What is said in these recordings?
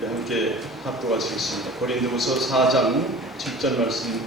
우리 함께 합독하시겠습니다. 고린도후서 4장 7절 말씀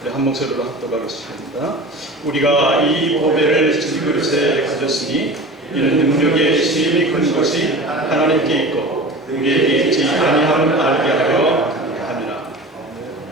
우리 한 목소리로 합독하겠습니다. 우리가 이 보배를 질그릇에 가졌으니 이는 능력의 심히 큰 것이 하나님께 있고 우리에게 있지 아니함을 알게 하려 함이라.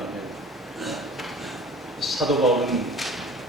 아멘. 사도 바울은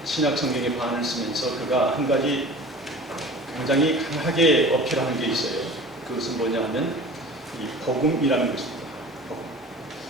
신약 성경의 반을 쓰면서 그가 한 가지 굉장히 강하게 어필하는 게 있어요. 그것은 뭐냐 하면 이 복음이라는 것입니다. 복음.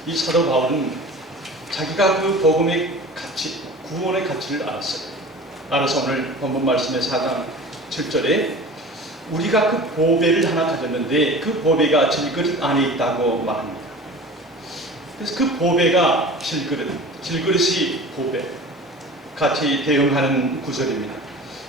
이 사도 바울은 자기가 그 복음의 가치, 구원의 가치를 알았어요. 알아서 오늘 본문 말씀의 4장 7절에 우리가 그 보배를 하나 가졌는데 그 보배가 질그릇 안에 있다고 말합니다. 그래서 그 보배가 질그릇이 보배, 같이 대응하는 구절입니다.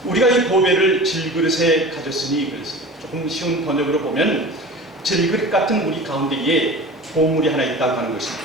우리가 이 보배를 질그릇에 가졌으니, 그래서 조금 쉬운 번역으로 보면 질그릇 같은 우리 가운데에 보물이 하나 있다고 하는 것입니다.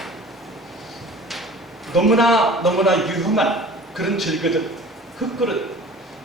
너무나 유험한 그런 질그릇, 흙그릇,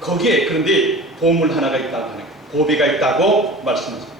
거기에 그런데 보물 하나가 있다고 하는 거예요. 보배가 있다고 말씀하십니다.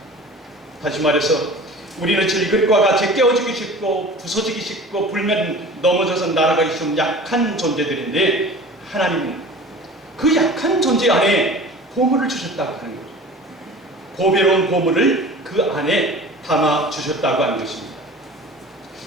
다시 말해서 우리는 질그릇과 같이 깨어지기 쉽고 부서지기 쉽고 불면 넘어져서 날아가기 쉬운 약한 존재들인데, 하나님은 그 약한 존재 안에 보물을 주셨다고 하는 거예요. 보배로운 보물을 그 안에 담아 주셨다고 하는 것입니다.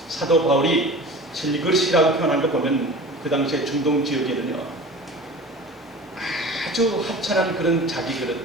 사도 바울이 질그릇이라고 표현한 거 보면 그 당시에 중동 지역에는요, 아주 하찮은 그런 자기 그릇,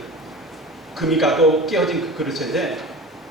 금이 가고 깨어진 그 그릇에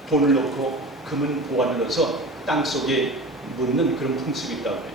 돈을 넣고 금은 보관을 넣어서 땅 속에 묻는 그런 풍습이 있다고 해요.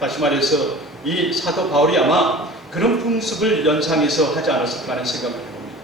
다시 말해서 이 사도 바울이 아마 그런 풍습을 연상해서 하지 않았을까 하는 생각을 해봅니다.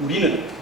우리는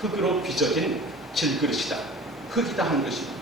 흙으로 빚어진 질그릇이다, 흙이다 하는 것입니다.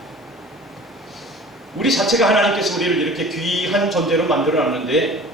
우리 자체가 하나님께서 우리를 이렇게 귀한 존재로 만들어 놨는데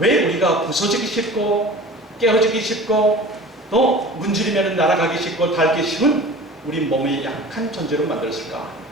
왜 우리가 부서지기 쉽고 깨어지기 쉽고 또 문지르면 날아가기 쉽고 닳기 쉬운 우리 몸의 약한 존재로 만들었을까?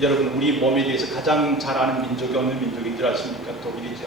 여러분, 우리 몸에 대해서 가장 잘 아는 민족이 어느 민족인 줄 아십니까? 독일이죠.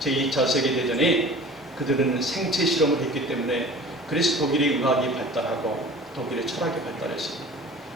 제2차 세계대전에 그들은 생체 실험을 했기 때문에 그래서 독일의 의학이 발달하고 독일의 철학이 발달했습니다.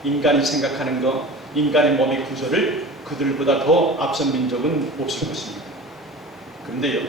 인간이 생각하는 것, 인간의 몸의 구조를 그들보다 더 앞선 민족은 없을 것입니다. 그런데요,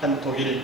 한 독일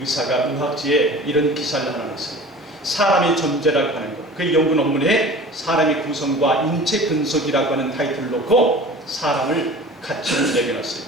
의사가 의학지에 이런 기사를 하나 냈어요. 사람의 존재라고 하는 것, 그 연구 논문에 사람의 구성과 인체 분석이라고 하는 타이틀을 놓고 사람을 가치를 매겨놨어요.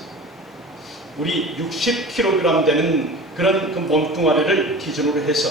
우리 60kg 되는 그런 그 몸뚱아리를 기준으로 해서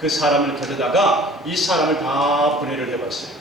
그 사람을 데려다가 이 사람을 다 분해를 해봤어요.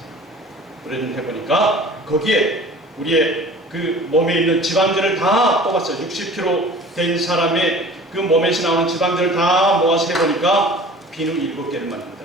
분해를 해보니까 거기에 우리의 그 몸에 있는 지방들을 다 뽑았어요. 60kg 된 사람의 그 몸에서 나오는 지방들을 다 모아서 해보니까 비누 7개를 만든다.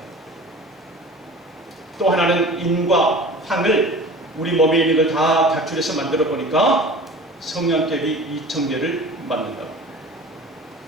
또 하나는 인과 황을 우리 몸에 있는 걸 다 각출해서 만들어 보니까 성냥개비 2000개를 만든다.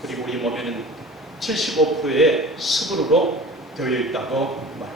그리고 우리 몸에는 75%의 수분으로 되어 있다고 말합니다.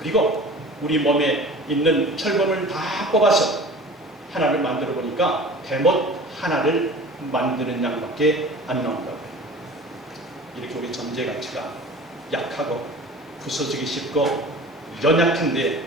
그리고 우리 몸에 있는 철분을 다 뽑아서 하나를 만들어 보니까 대못 하나를 만드는 양밖에 안 나온다고 해요. 이렇게 우리 존재 가치가 약하고 부서지기 쉽고 연약한데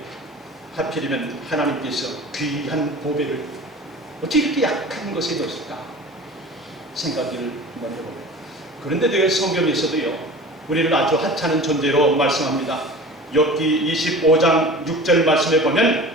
하필이면 하나님께서 귀한 보배를 어떻게 이렇게 약한 것에 넣었을까 생각을 한번 해보면, 그런데도 성경에서도요 우리를 아주 하찮은 존재로 말씀합니다. 욥기 25장 6절 말씀에 보면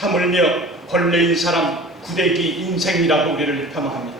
하물며 벌레인 사람 구데기 인생이라고 우리를 폄하합니다.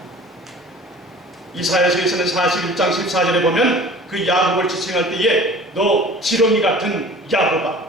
이사야서에서는 41장 14절에 보면 그 야곱을 지칭할 때에 너 지렁이 같은 야곱아,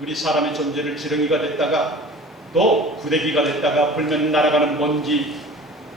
우리 사람의 존재를 지렁이가 됐다가 또 구데기가 됐다가 불면 날아가는 먼지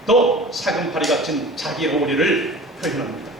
또 사금파리 같은 자기로 우리를 표현합니다.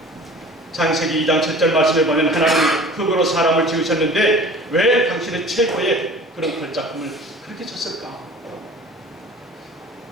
창세기 2장 7절 말씀에 보면 하나님이 흙으로 사람을 지으셨는데 왜 당신의 최고의 그런 걸작품을 그렇게 쳤을까?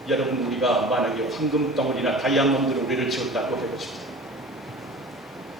여러분, 우리가 만약에 황금덩어리나 다이아몬드로 우리를 지었다고 해보십시오.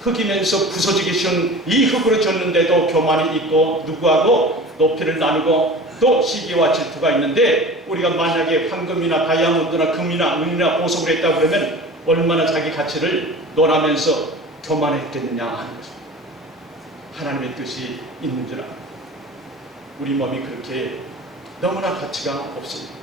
흙이면서 부서지기 쉬운 이 흙으로 지었는데도 교만이 있고 누구하고 높이를 나누고 또 시기와 질투가 있는데 우리가 만약에 황금이나 다이아몬드나 금이나 은이나 보석을 했다고 그러면 얼마나 자기 가치를 논하면서 교만했겠느냐 하는 거죠. 하나님의 뜻이 있는 줄 압니다. 우리 몸이 그렇게 너무나 가치가 없습니다.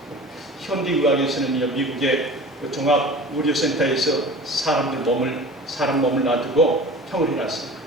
현대의학에서는 미국의 그 종합의료센터에서 사람 몸을 놔두고 평을 해놨습니다.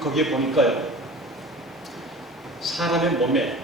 거기에 보니까요, 사람의 몸에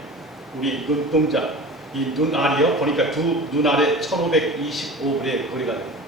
우리 눈동자, 이 눈알이요, 보니까 두 눈알에 1525불의 거리가 됩니다.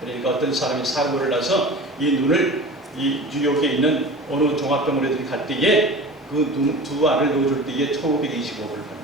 그러니까 어떤 사람이 사고를 나서 이 눈을 이 뉴욕에 있는 어느 종합병원에 갈 때에 그 두 알을 넣어줄 때에 1525불을 받는다.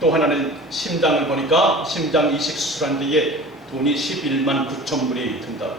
또 하나는 심장을 보니까 심장 이식 수술한 데에 돈이 11만 9천 불이 든다.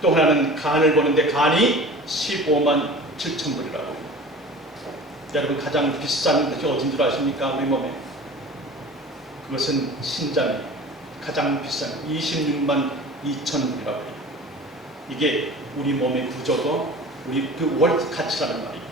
또 하나는 간을 보는데 간이 15만 7천 불이라고. 여러분, 가장 비싼 것이 어딘 줄 아십니까? 우리 몸에. 그것은 신장이 가장 비싼 26만 2천 불이라고 해요. 이게 우리 몸의 구조도 우리 그 월트 가치라는 말이에요.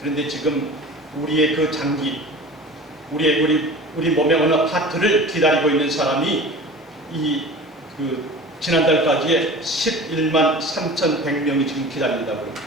그런데 지금 우리의 그 장기, 우리 몸의 어느 파트를 기다리고 있는 사람이 지난달까지에 11만 3,100명이 지금 기다린다고 합니다.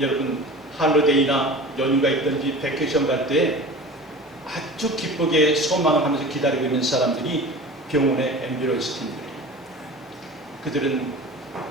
여러분, 할러데이나 연휴가 있든지 베케이션 갈 때 아주 기쁘게 소망을 하면서 기다리고 있는 사람들이 병원의 앰뷸런스 팀들이에요. 그들은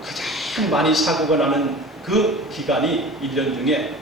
가장 많이 사고가 나는 그 기간이 1년 중에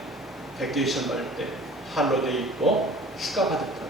베케이션 갈 때, 할러데이 있고 휴가 받을 때,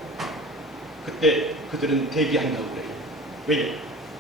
그때 그들은 대기한다고 그래요. 왜냐?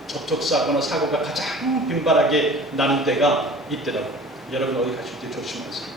접촉사고나 사고가 가장 빈발하게 나는 때가 이때라고. 여러분, 어디 가실 때 조심하세요.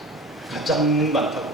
가장 많다고 해요.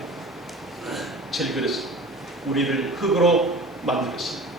질그릇, 우리를 흙으로 만들었습니다.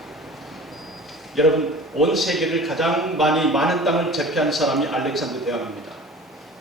여러분, 온 세계를 가장 많은 땅을 제패한 사람이 알렉산더 대왕입니다.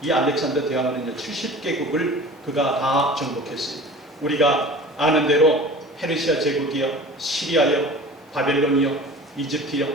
이 알렉산더 대왕은 70개국을 그가 다 정복했어요. 우리가 아는 대로 페르시아 제국이요, 시리아요, 바벨론이요, 이집트요,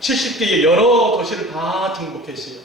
70개의 여러 도시를 다 정복했어요.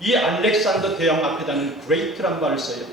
이 알렉산더 대왕 앞에다는 great란 말을 써요.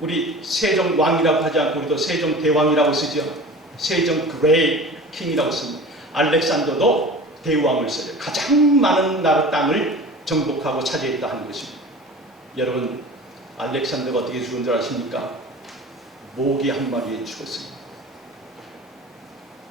우리 세종 왕이라고 하지 않고 우리도 세종 대왕이라고 쓰죠. 세종 great king이라고 씁니다. 알렉산더도 대왕을 써요. 가장 많은 나라 땅을 정복하고 차지했다 하는 것입니다. 여러분, 알렉산더가 어떻게 죽은 줄 아십니까? 모기 한 마리에 죽었습니다.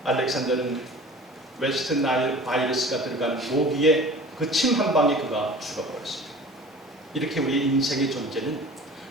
알렉산더는 웨스트 나일 바이러스가 들어간 모기의 그 침 한 방에 그가 죽어버렸습니다. 이렇게 우리 인생의 존재는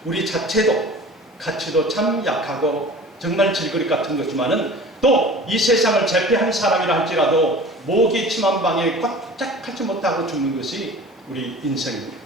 우리 자체도 가치도 참 약하고 정말 질그릇 같은 것이지만은 또 이 세상을 제패한 사람이라 할지라도 모기 침 한 방에 꽉짝 하지 못하고 죽는 것이 우리 인생입니다.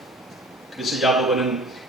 그래서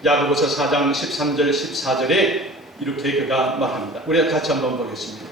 야고보서 4장 13절 14절에 이렇게 그가 말합니다. 우리가 같이 한번 보겠습니다.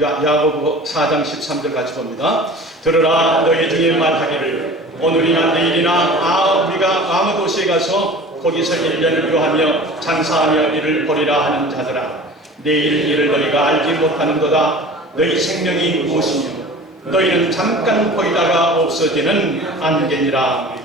야고보 4장 13절 같이 봅니다. 들으라, 너희 중에 말하기를 오늘이나 내일이나 우리가 아무 도시에 가서 거기서 1년을 교하며 장사하며 이를 벌이라 하는 자들아, 내일 일을 너희가 알지 못하는도다. 너희 생명이 무엇이며 너희는 잠깐 보이다가 없어지는 안개니라.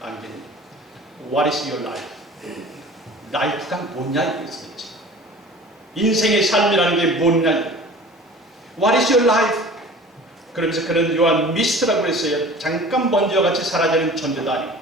안개니. What is your life? 라이프가 뭐냐 이거지. 인생의 삶이라는 게 뭐냐. What is your life? 그러면서 그는 요한 미스트라고 했어요. 잠깐 먼지와 같이 사라지는 존재다 아니고.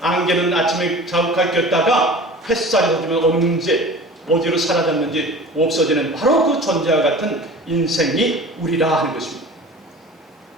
안개는 아침에 자욱하게 꼈다가 햇살이 돋으면 언제 어디로 사라졌는지 없어지는 바로 그 존재와 같은 인생이 우리라 하는 것입니다.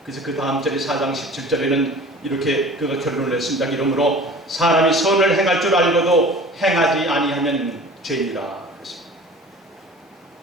그래서 그 다음 절에 4장 17절에는 이렇게 그가 결론을 냈습니다. 이러므로 사람이 선을 행할 줄 알고도 행하지 아니하면 죄니라. 그랬습니다.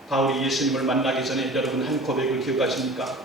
바울이 예수님을 만나기 전에 여러분 한 고백을 기억하십니까?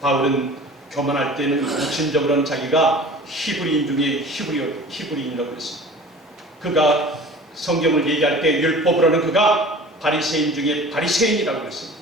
바울은 교만할 때는 진정으로는 자기가 히브리인 중에 히브리인이라고 했습니다. 그가 성경을 얘기할 때 율법으로는 그가 바리새인 중에 바리새인이라고 했습니다.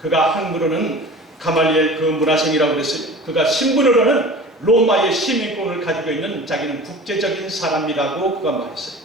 그가 학문으로는 가말리엘 그 문화생이라고 했어요. 그가 신분으로는 로마의 시민권을 가지고 있는 자기는 국제적인 사람이라고 그가 말했어요.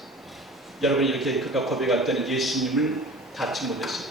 여러분, 이렇게 그가 고백할 때는 예수님을 닿지 못했어요.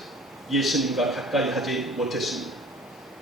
예수님과 가까이 하지 못했습니다.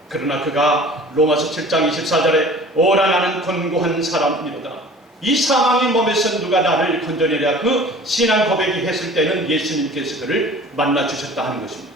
그러나 그가 로마서 7장 24절에 오라 나는 권고한 사람이로다. 이 사망의 몸에서 누가 나를 건져내랴. 그 신앙 고백이 했을 때는 예수님께서 그를 만나 주셨다 하는 것입니다.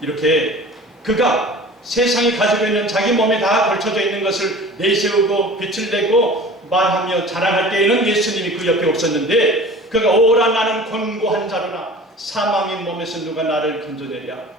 이렇게 그가 세상이 가지고 있는 자기 몸에 다 걸쳐져 있는 것을 내세우고 빛을 내고 말하며 자랑할 때에는 예수님이 그 옆에 없었는데 그가 오라 나는 권고한 자로나 사망의 몸에서 누가 나를 건져내랴.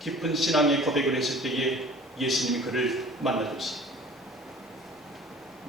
깊은 신앙의 고백을 했을 때에 예수님이 그를 만나줬습니다.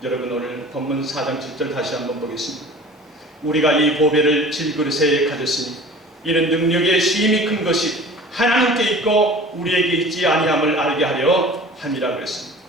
여러분, 오늘 본문 4장 7절 다시 한번 보겠습니다. 우리가 이 보배를 질그릇에 가졌으니 이는 능력의 시임이 큰 것이 하나님께 있고 우리에게 있지 아니함을 알게 하려 함이라 그랬습니다.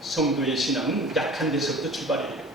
성도의 신앙은 약한 데서부터 출발이에요.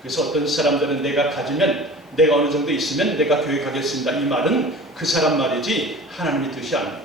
그래서 어떤 사람들은 내가 가지면, 내가 어느 정도 있으면 내가 교회 가겠습니다, 이 말은 그 사람 말이지 하나님의 뜻이 아닙니다.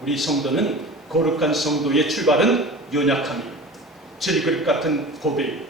우리 성도는, 거룩한 성도의 출발은 연약함이에요. 질그릇 같은 보배예요.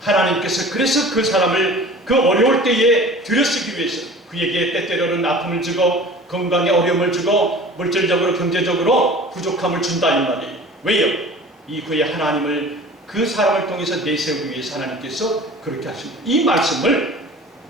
하나님께서 그래서 그 사람을 그 어려울 때에 들여쓰기 위해서 그에게 때때로는 아픔을 주고 건강에 어려움을 주고 물질적으로 경제적으로 부족함을 준다 이 말이에요. 왜요? 이 그의 하나님을, 그 사람을 통해서 내세우기 위해서 하나님께서 그렇게 하십니다. 이 말씀을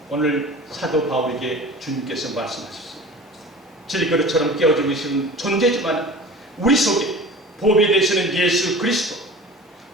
오늘 사도 바울에게 주님께서 말씀하셨어요. 질그릇처럼 깨어지고 싶은 존재지만 우리 속에 보배 되시는 예수 그리스도,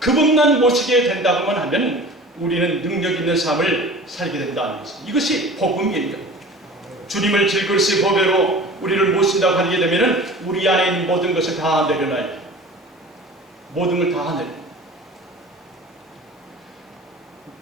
그분만 모시게 된다고만 하면 우리는 능력 있는 삶을 살게 된다는 것입니다. 이것이 복음이에요. 주님을 질그릇의 보배로 우리를 모신다고 하게 되면 우리 안에 있는 모든 것을 다 내려놔요. 모든 걸 다 내려.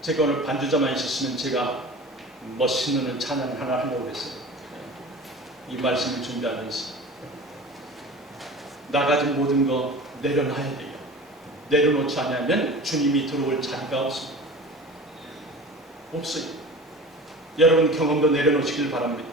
제가 오늘 반주자만 있었으면 제가 멋있는 찬양 하나 하려고 했어요. 이 말씀을 준비하면서 나 가진 모든 거 내려놔야 돼요. 내려놓지 않으면 주님이 들어올 자리가 없습니다. 없어요. 여러분 경험도 내려놓으시길 바랍니다.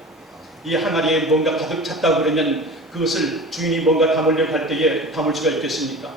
이 항아리에 뭔가 가득 찼다고 그러면 그것을 주인이 뭔가 담으려고 할 때에 담을 수가 있겠습니까?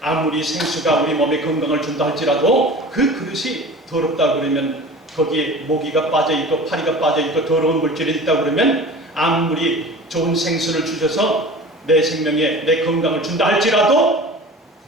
아무리 생수가 우리 몸에 건강을 준다 할지라도 그 그릇이 더럽다고 그러면, 거기에 모기가 빠져있고 파리가 빠져있고 더러운 물질이 있다고 그러면, 아무리 좋은 생수를 주셔서 내 생명에 내 건강을 준다 할지라도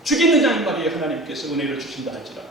죽이느냐 이 말이에요. 하나님께서 은혜를 주신다 할지라도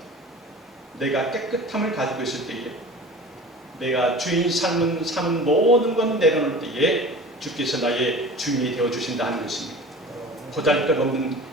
내가 깨끗함을 가지고 있을 때에, 내가 주인 삼은 모든 건 내려놓을 때에 주께서 나의 주인이 되어주신다 하는 것입니다. 보잘것없는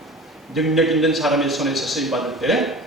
능력 있는 사람의 손에서 쓰임받을 때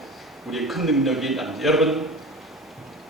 우리 큰 능력이 납니다. 여러분,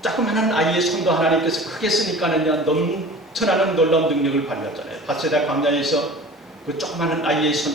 조그마한 아이의 손도 하나님께서 크게 쓰니까는 넘쳐나는 놀라운 능력을 발휘하잖아요. 바세다 광야에서 그 조그마한 아이의 손,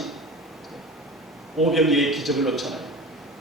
오병이어의 기적을 놓잖아요.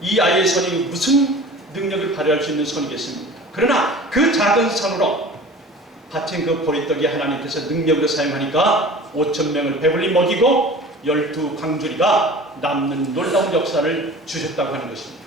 이 아이의 손이 무슨 능력을 발휘할 수 있는 손이겠습니까? 그러나 그 작은 손으로 받친 그 보리떡이 하나님께서 능력으로 사용하니까 5,000명을 배불리 먹이고 12광주리가 남는 놀라운 역사를 주셨다고 하는 것입니다.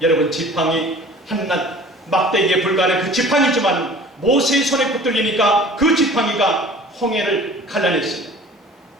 여러분, 지팡이 한낱 막대기에 불과한 그 지팡이지만 모세의 손에 붙들리니까 그 지팡이가 홍해를 갈라냈어요.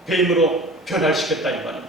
뱀으로 변화시켰다 이 말입니다.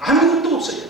아무것도 없어요.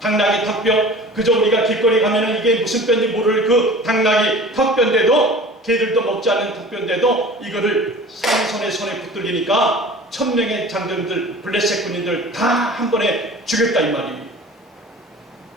당나귀 턱뼈, 그저 우리가 길거리 가면은 이게 무슨 뼈인지 모를 그 당나귀 턱뼈인데도, 개들도 먹지 않는 턱뼈인데도 이거를 삼손의 손에 붙들리니까 1000명의 장정들, 블레셋 군인들 다 한 번에 죽였다 이 말입니다.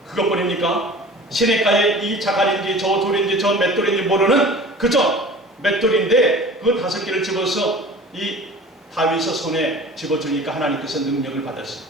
그것뿐입니까? 시내가에 이 자갈인지 저 돌인지 저 맷돌인지 모르는 그저 맷돌인데 그 5개를 집어서 이 다윗의 손에 집어주니까 하나님께서 능력을 받았어요.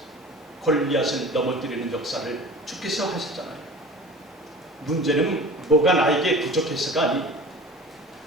골리앗을 넘어뜨리는 역사를 주께서 하셨잖아요. 문제는 뭐가 나에게 부족해서가 아니,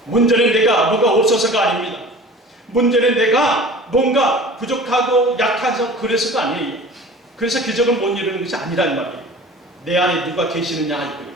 문제는 내가 뭐가 없어서가 아닙니다. 문제는 내가 뭔가 부족하고 약해서 그래서가 아니에요. 그래서 기적을 못 이루는 것이 아니란 말이에요. 내 안에 누가 계시느냐 이거예요.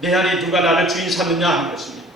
내 안에 누가 나를 주인 삼느냐 하는 것입니다.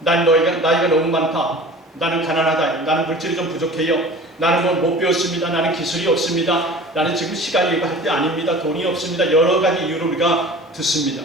난 나이가 너무 많다. 나는 가난하다. 나는 물질이 좀 부족해요. 나는 뭐 못 배웠습니다. 나는 기술이 없습니다. 나는 지금 시간이 할 때 아닙니다. 돈이 없습니다. 여러 가지 이유로 우리가 듣습니다.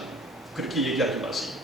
그렇게 얘기하지 마세요.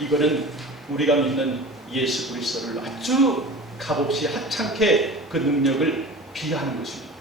이거는 우리가 믿는 예수 그리스도를 아주 값없이 하찮게 그 능력을 비하하는 것입니다.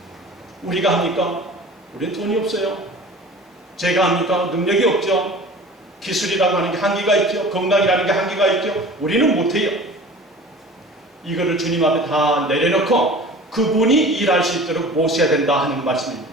우리가 합니까? 우리는 돈이 없어요. 제가 합니까? 능력이 없죠. 기술이라고 하는 게 한계가 있죠. 건강이라는 게 한계가 있죠. 우리는 못해요. 이거를 주님 앞에 다 내려놓고 그분이 일할 수 있도록 모셔야 된다 하는 말씀입니다.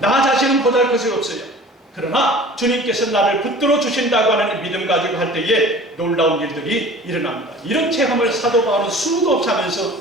나 자신은 보잘것이 없어요. 그러나 주님께서 나를 붙들어 주신다고 하는 믿음 가지고 할 때에 놀라운 일들이 일어납니다. 이런 체험을 사도 바울은 수도 없이 하면서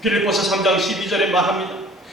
빌립보서 3장 12절에 말합니다.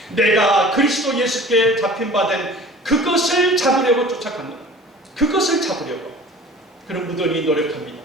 내가 그리스도 예수께 잡힌 바 된 그것을 잡으려고 쫓아간다. 그것을 잡으려고. 그는 무던히 노력합니다.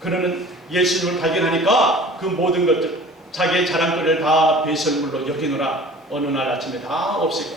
그는 예수님을 발견하니까 그 모든 것들, 자기의 자랑거리를 다 배설물로 여기노라 어느 날 아침에 다 없애고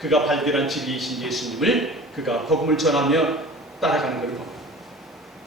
그가 발견한 진리이신 예수님을 그가 복음을 전하며 따라가는 걸 봅니다.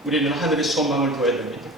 우리는 하늘의 소망을 둬야 됩니다.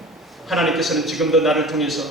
하나님께서는 지금도 나를 통해서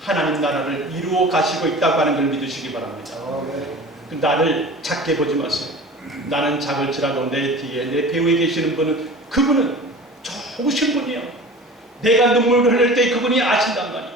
하나님 나라를 이루어 가시고 있다고 하는 걸 믿으시기 바랍니다. 나를 작게 보지 마세요. 나는 작을지라도 내 뒤에 내 배후에 계시는 분은, 그분은 좋으신 분이에요. 내가 눈물을 흘릴 때 그분이 아신단 말이에요.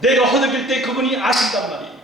내가 허덕일 때 그분이 아신단 말이에요.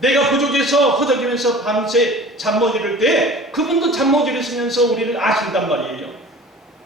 내가 부족해서 허덕이면서 밤새 잠 못 이룰 때 그분도 잠 못 이루시면서 우리를 아신단 말이에요.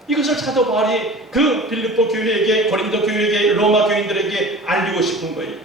이것을 사도 바울이 그 빌립보 교회에게, 고린도 교회에게, 로마 교인들에게 알리고 싶은 거예요.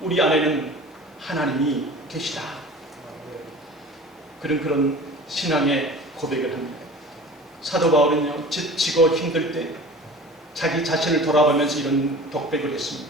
우리 안에는 하나님이 계시다. 그런 신앙의 고백을 합니다. 사도 바울은요, 지치고 힘들 때 자기 자신을 돌아보면서 이런 독백을 했습니다.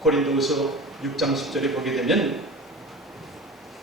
고린도후서 6장 10절에 보게 되면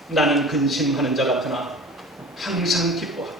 나는 근심하는 자 같으나 항상 기뻐하고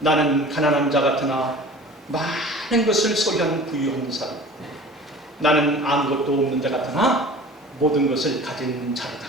나는 가난한 자 같으나 많은 것을 소유한 부유한 사람, 나는 아무것도 없는 자 같으나 모든 것을 가진 자로다.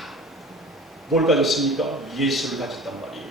뭘 가졌습니까? 예수를 가졌단 말이에요.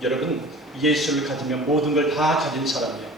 여러분, 예수를 가지면 모든 걸 다 가진 사람이에요.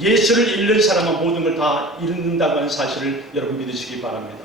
예수를 잃는 사람은 모든 걸 다 잃는다고 하는 사실을 여러분 믿으시기 바랍니다.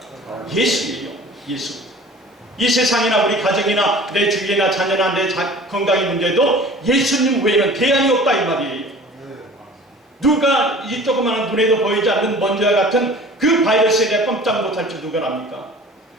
예수예요. 예수. 이 세상이나 우리 가정이나 내 주위나 자녀나 내 건강의 문제도 예수님 외에는 대안이 없다 이 말이에요. 누가 이 조그마한 눈에도 보이지 않는 먼지와 같은 그 바이러스에 대해 꼼짝 못할 줄 누가 압니까?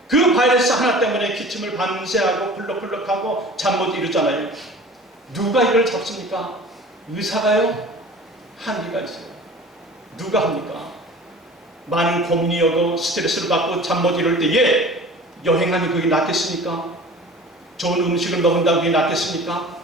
그 바이러스 하나 때문에 기침을 밤새하고 펄럭펄럭하고 잠 못 이루잖아요. 누가 이걸 잡습니까? 의사가요? 한계가 있어요. 누가 합니까? 많은 고민이 오고 스트레스를 받고 잠 못 이룰 때에 여행하면 그게 낫겠습니까? 좋은 음식을 먹는다고 그게 낫겠습니까?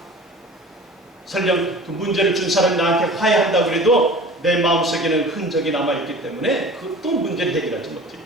설령 그 문제를 준 사람이 나한테 화해한다고 그래도 내 마음속에는 흔적이 남아있기 때문에 그것도 문제를 해결하지 못해요.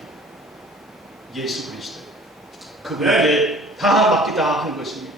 예수 그리스도, 그분에게 다 맡기다 하는 것입니다.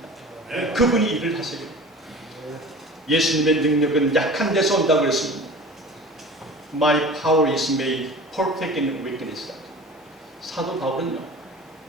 그분이 일을 하세요. 예수님의 능력은 약한 데서 온다고 그랬습니다. My power is made perfect in weakness. 사도 바울은요,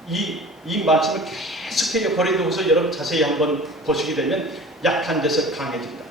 이 말씀을 계속해요. 고린도후서 여러분 자세히 한번 보시게 되면 약한 데서 강해진다,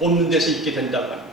없는 데서 있게 된다고 합니다.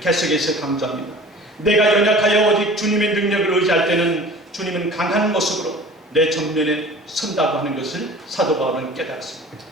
계속해서 강조합니다. 내가 연약하여 오직 주님의 능력을 의지할 때는 주님은 강한 모습으로 내 전면에 선다고 하는 것을 사도 바울은 깨달았습니다.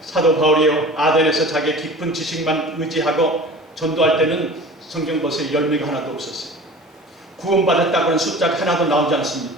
사도 바울이요, 아덴에서 자기의 깊은 지식만 의지하고 전도할 때는 성경 보세요. 열매가 하나도 없었어요. 구원받았다고 하는 숫자가 하나도 나오지 않습니다.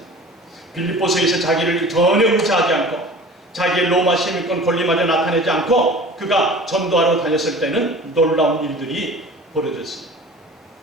빌립보서에서 자기를 전혀 의지하지 않고 자기의 로마 시민권 권리마저 나타내지 않고 그가 전도하러 다녔을 때는 놀라운 일들이 벌어졌습니다.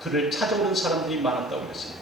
그를 찾아오는 사람들이 많았다고 그랬어요.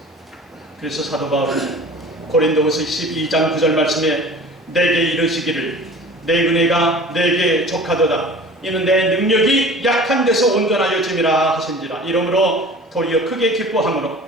그래서 사도 바울은 고린도후서 12장 9절 말씀에 내게 이르시기를 내 은혜가 내게 족하도다. 이는 내 능력이 약한 데서 온전하여 짐이라 하신지라. 이러므로 도리어 크게 기뻐함으로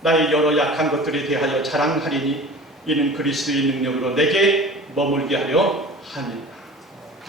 나의 여러 약한 것들에 대하여 자랑하리니 이는 그리스도의 능력으로 내게 머물게 하려 함이라.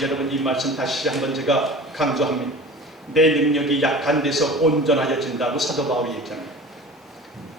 여러분, 이 말씀 다시 한번 제가 강조합니다. 내 능력이 약한 데서 온전하여진다고 사도 바울이 얘기합니다.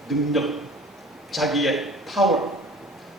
능력, 자기의 power,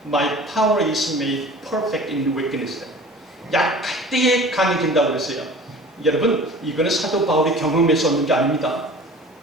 my power is made perfect in weakness. 약할 때에 강해진다고 그랬어요. 여러분, 이거는 사도 바울이 경험해서 얻는 게 아닙니다.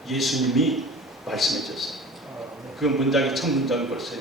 예수님이 말씀해 줬어요. 그 문장이 첫 문장을 보세요.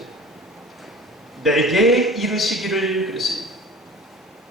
내게 이르시기를 그랬어요.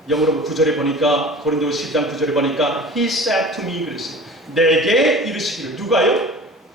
영어로 9절에 보니까, 고린도후서 10장 9절에 보니까 He said to me 그랬어요. 내게 이르시기를. 누가요?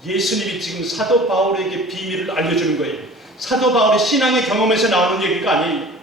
예수님이 지금 사도 바울에게 비밀을 알려주는 거예요. 사도 바울의 신앙의 경험에서 나오는 얘기가 아니에요.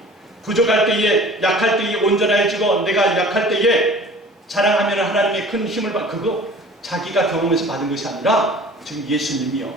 부족할 때에, 약할 때에 온전해지고 내가 약할 때에 자랑하면 하나님의 큰 힘을 받고, 그거 자기가 경험해서 받은 것이 아니라 지금 예수님이요,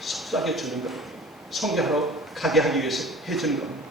속삭여 주는 겁니다. 선교하러 가게 하기 위해서 해주는 겁니다.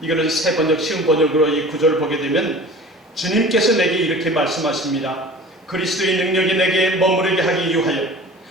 이거는 새 번역, 쉬운 번역으로 이 구절을 보게 되면 주님께서 내게 이렇게 말씀하십니다. 그리스도의 능력이 내게 머무르게 하기 위하여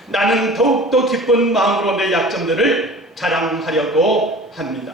나는 더욱더 기쁜 마음으로 내 약점들을 자랑하려고 합니다.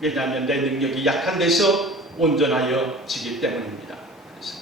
왜냐하면 내 능력이 약한 데서 온전하여지기 때문입니다. 그래서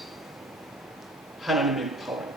하나님의 파워,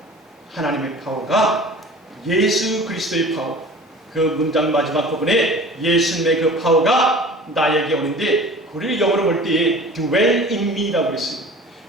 하나님의 파워가 예수 그리스도의 파워, 그 문장 마지막 부분에 예수님의 그 파워가 나에게 오는데 그를 영어로 볼 때 dwell in me라고 그랬어요.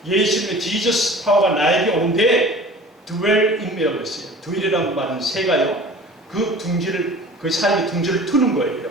예수님의 Jesus 파워가 나에게 오는데 dwell in me라고 그랬어요. dwell이라는 말은 새가요. 그 둥지를 그 사람의 둥지를 트는 거예요.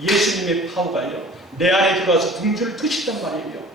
예수님의 파워가요. 내 안에 들어와서 둥지를 트신단 말이에요.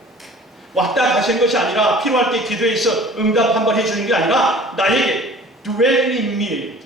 왔다 가신 것이 아니라 필요할 때 기도해서 응답 한번 해주는 게 아니라 나에게 dwell in me.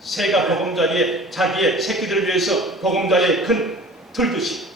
새가 보금자리에 자기의 새끼들을 위해서 보금자리에 큰 틀듯이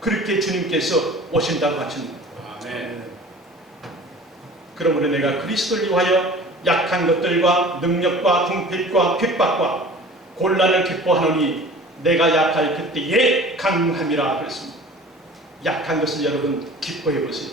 그렇게 주님께서 오신다고 하십니다. 아멘. 그러므로 내가 그리스도를 위하여 약한 것들과 능력과 궁핍과 핍박과 곤란을 기뻐하노니 내가 약할 그때에 강함이라 그랬습니다. 약한 것을 여러분 기뻐해 보세요.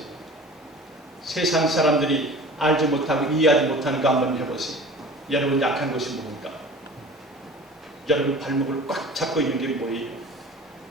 세상 사람들이 알지 못하고 이해하지 못하는 거 한번 해보세요. 여러분 약한 것이 뭡니까? 여러분 발목을 꽉 잡고 있는 게 뭐예요?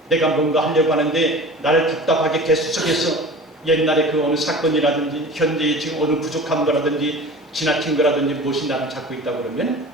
내가 뭔가 하려고 하는데 나를 답답하게 계속해서 옛날에 그 어느 사건이라든지 현재의 지금 어느 부족한 거라든지 지나친 거라든지 무엇이 나를 잡고 있다고 그러면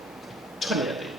쳐내야 돼요.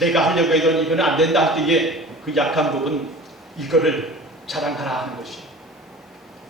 내가 하려고 해도 이거는 안 된다 할 때에 그 약한 부분 이거를 자랑하라 하는 것이.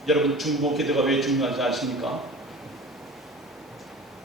여러분 중보 기도가 왜 중요한지 아십니까?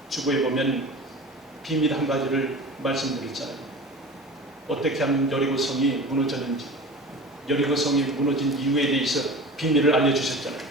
주보에 보면 비밀 한 가지를 말씀드렸잖아요. 어떻게 하면 여리고성이 무너졌는지, 여리고성이 무너진 이유에 대해서 비밀을 알려주셨잖아요.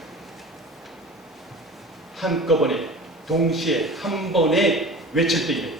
한꺼번에 동시에 한 번에 외칠 때에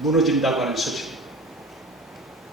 무너진다고 하는 소식.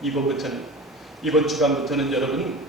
이번 주간부터는 여러분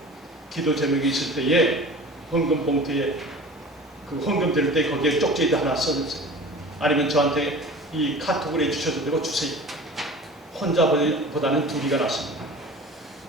기도 제목이 있을 때에 헌금 봉투에 그 헌금 될 때 거기에 쪽지에다 하나 써주세요. 아니면 저한테 이 카톡을 해주셔도 되고 주세요. 혼자보다는 둘이가 낫습니다.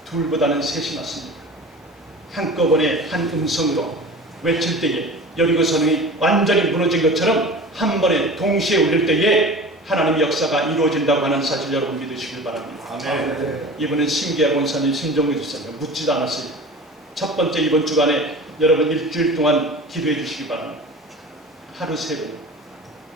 둘보다는 셋이 낫습니다. 한꺼번에 한 음성으로 외칠 때에 여리고성이 완전히 무너진 것처럼 한 번에 동시에 울릴 때에 하나님의 역사가 이루어진다고 하는 사실 여러분 믿으시길 바랍니다. 아멘. 이번엔 심기아 권사님, 심정규 집사님 묻지도 않았어요. 첫 번째 이번 주간에 여러분 일주일 동안 기도해 주시기 바랍니다. 하루 세 번,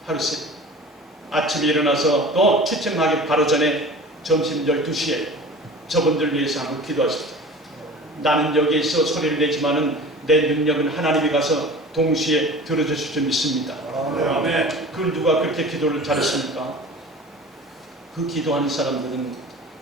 하루 세 번. 아침에 일어나서 또 취침하기 바로 전에 점심 12시에 저분들 위해서 한번 기도하십시오. 나는 여기에서 소리를 내지만은 내 능력은 하나님이 가서 동시에 들어주실 줄 믿습니다. 아멘. 그걸 누가 그렇게 기도를 잘했습니까? 그 기도하는 사람들은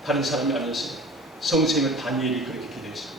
다른 사람이 아니었어요. 성생을 다니엘이 그렇게 기도했어요.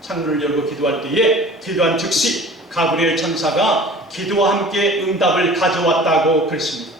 창문을 열고 기도할 때에 기도한 즉시 가브리엘 천사가 기도와 함께 응답을 가져왔다고 그랬습니다.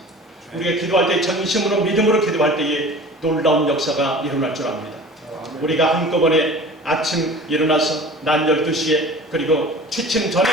우리가 기도할 때 전심으로 믿음으로 기도할 때에 놀라운 역사가 일어날 줄 압니다. 우리가 한꺼번에 아침 일어나서 낮 12시에 그리고 취침 전에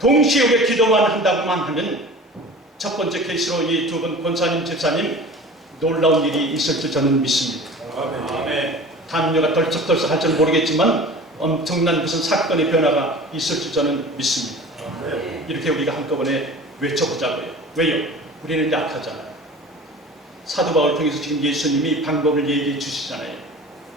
동시에 우리가 기도만 한다고만 하면 첫 번째 케이스로 이 두 분 권사님, 집사님 놀라운 일이 있을 줄 저는 믿습니다. 아멘. 담요가 덜썩덜썩 할 줄 모르겠지만 엄청난 무슨 사건의 변화가 있을 줄 저는 믿습니다. 아멘. 이렇게 우리가 한꺼번에 외쳐보자고요. 왜요? 우리는 약하잖아요. 사도 바울 통해서 지금 예수님이 방법을 얘기해 주시잖아요.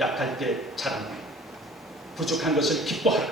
약할 때 자랑하라. 부족한 것을 기뻐하라.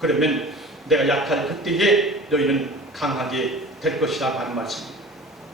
그러면 내가 약할 그때에 너희는 강하게 될 것이라고 하는 말씀입니다.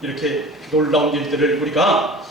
이렇게 놀라운 일들을 우리가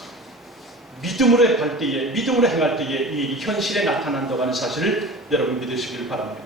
믿음으로 할 때에, 믿음으로 행할 때에 이 현실에 나타난다고 하는 사실을 여러분 믿으시길 바랍니다.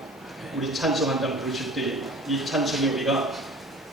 우리 찬송 한 장 부르실 때에 이 찬송에 우리가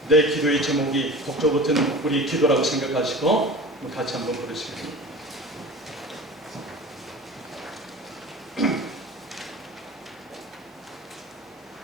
내 기도의 제목이 독조 버튼 우리 기도라고 생각하시고 같이 한번 부르시겠습니다.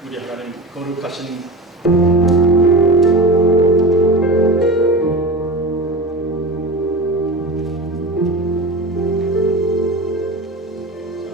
우리 하나님 거룩하신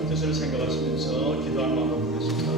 뜻을 생각하시면서 기도하는 마음으로 부르겠습니다.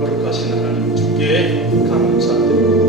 거룩하신 하나님 주께 감사드립니다.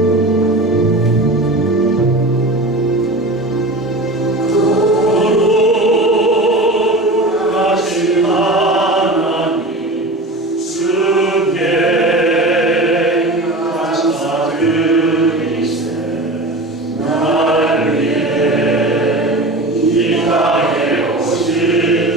이 땅에 오신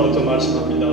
바로도 말씀합니다.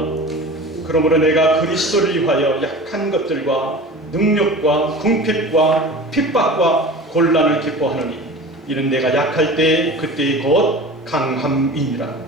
그러므로 내가 그리스도를 위하여 약한 것들과 능력과 궁핍과 핍박과 곤란을 기뻐하노니 이는 내가 약할 때 그때의 곧 강함이니라.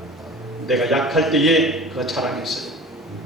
내가 약할 때에 그가 자랑했어요.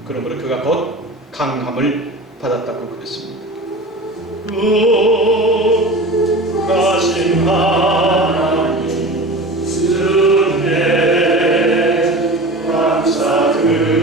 그러므로 그가 곧 강함을 받았다고 그랬습니다. 가신 하나님 은혜 감사드리세.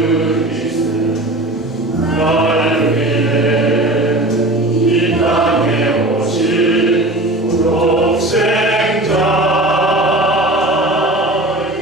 날 위해 이 땅에 오신 독생자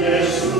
예수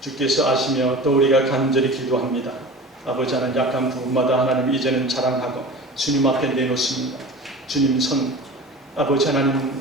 주께서 아시며 또 우리가 간절히 기도합니다. 아버지 하나님, 약한 부분마다 하나님 이제는 자랑하고 주님 앞에 내놓습니다. 주님 손, 아버지 하나님,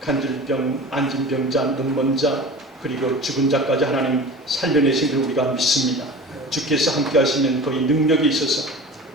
간질병, 안진병자, 눈먼 자, 그리고 죽은 자까지 하나님 살려내신 걸 우리가 믿습니다. 주께서 함께 하시면 거기 능력이 있어서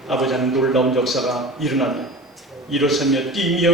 아버지 하나님 놀라운 역사가 일어나며 일어서며 뛰며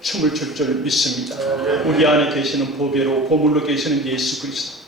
춤을 출 줄 믿습니다. 우리 안에 계시는 보배로 보물로 계시는 예수 그리스도,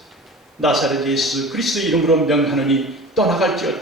나사렛 예수 그리스도의 이름으로 명하노니 떠나갈지어다.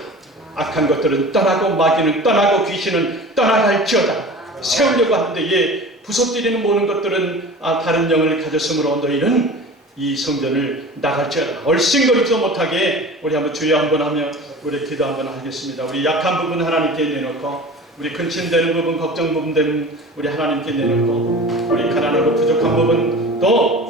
악한 것들은 떠나고 마귀는 떠나고 귀신은 떠나갈지어다. 세우려고 하는 데에 부서뜨리는 모든 것들은 다른 영을 가졌으므로 너희는 이 성전을 나갈지어다. 얼씬거리지도 못하게 우리 한번 주여 한번 하며 우리 기도 한번 하겠습니다. 우리 약한 부분 하나님께 내놓고, 우리 근심되는 부분, 걱정 부분 되는 우리 하나님께 내놓고, 우리 가난하고 부족한 부분, 또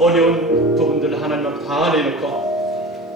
어려운 부분들을 하나님 앞에 다 내놓고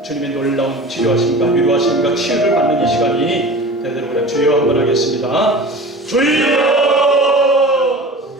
주님의 놀라운 치료하심과 위로하심과 치유를 받는 이 시간이 되도록 우리 주여 한번 하겠습니다. 주여!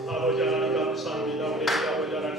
아버지 하나님 감사합니다. 우리 아버지 하나님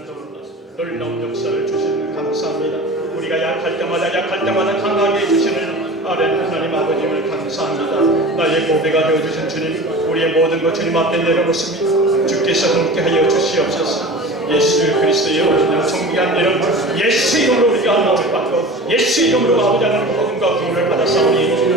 놀라운 역사를 주시는 감사합니다. 우리가 약할 때마다 강하게 해주시는 아멘 하나님 아버님을 감사합니다. 나의 보배가 되어주신 주님, 우리의 모든 것 주님 앞에 내려놓습니다. 주께서 함께하여 주시옵소서. 예수 그리스도의 오직 성귀한 이름 예수 이름으로 우리가 마음을 받고 예수 이름으로 아버지 하나님 복음과 구원을 받았사오니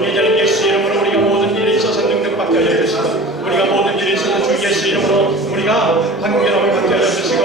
이제는 예수 이름으로 우리가 모든 일에 있어서 능력받게 하여 주시고, 우리가 모든 일에 있어서 주 예수 이름으로 우리가 강건함을 받게 하여 주시고,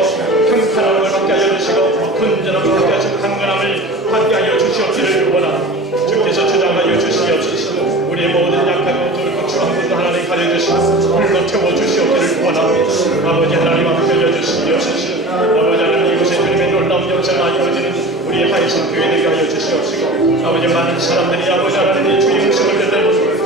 평탄함을 받게 하여 주시고, 근전함을 받게 하시고, 강건함을 받게 하여 주시옵기를 원합니다. 주께서 주장하여 주시옵소서. 우리의 모든 약하고 어두운 추한 분도 하나님 가려주시고 불로 채워주시옵기를 원합니다. 아버지 하나님 앞에 열려주시옵소서. 아버지 하나님, 이곳에 주님의 놀라운 역사가 이루어지는 우리 하이성 교회 되게 하여 주시옵시고, 아버지 많은 사람들이 아버지 하나님의 주의 음성을 듣는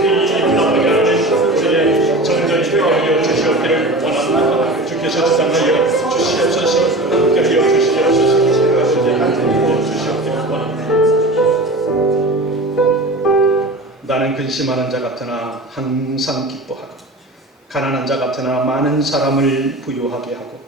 이 아버지 하나님 주의 정전이 되게 하여 주시옵기를 원합니다. 주께서 주장하여 주시옵소서. 함께 하여 주시옵소서. 주시옵기를 원합니다. 나는 근심하는 자 같으나 항상 기뻐하고, 가난한 자 같으나 많은 사람을 부유하게 하고,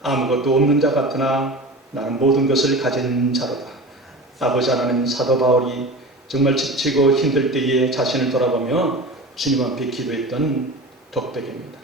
아무것도 없는 자 같으나 나는 모든 것을 가진 자로다. 아버지 하나님, 사도 바울이 정말 지치고 힘들 때에 자신을 돌아보며 주님 앞에 기도했던 독백입니다.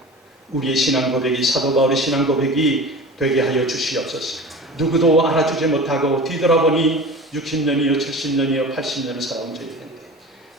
우리의 신앙 고백이 사도 바울의 신앙 고백이 되게 하여 주시옵소서. 누구도 알아주지 못하고 뒤돌아보니 60년이요 70년이요 80년을 살아온 저희들인데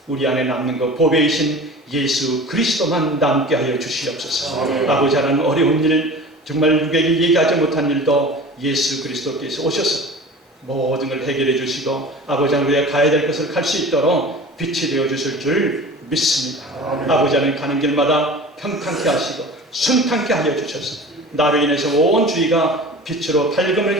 우리 안에 남는 것 보배이신 예수 그리스도만 남게 하여 주시옵소서. 아버지 하나님, 어려운 일, 정말 누구에게 얘기하지 못한 일도 예수 그리스도께서 오셔서 모든 걸 해결해 주시고, 아버지 하나님, 우리가 가야 될 것을 갈 수 있도록 빛이 되어 주실 줄 믿습니다. 아버지 하나님, 가는 길마다 평탄케 하시고 순탄케 하여 주셔서 나로 인해서 온 주위가 빛으로 밝음을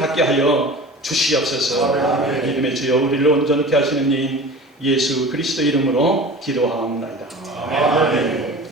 갖게 하여 주시옵소서. 아멘. 믿음의 주여 우리를 온전케 하시는 이인 예수 그리스도 이름으로 기도하옵나이다. 아멘.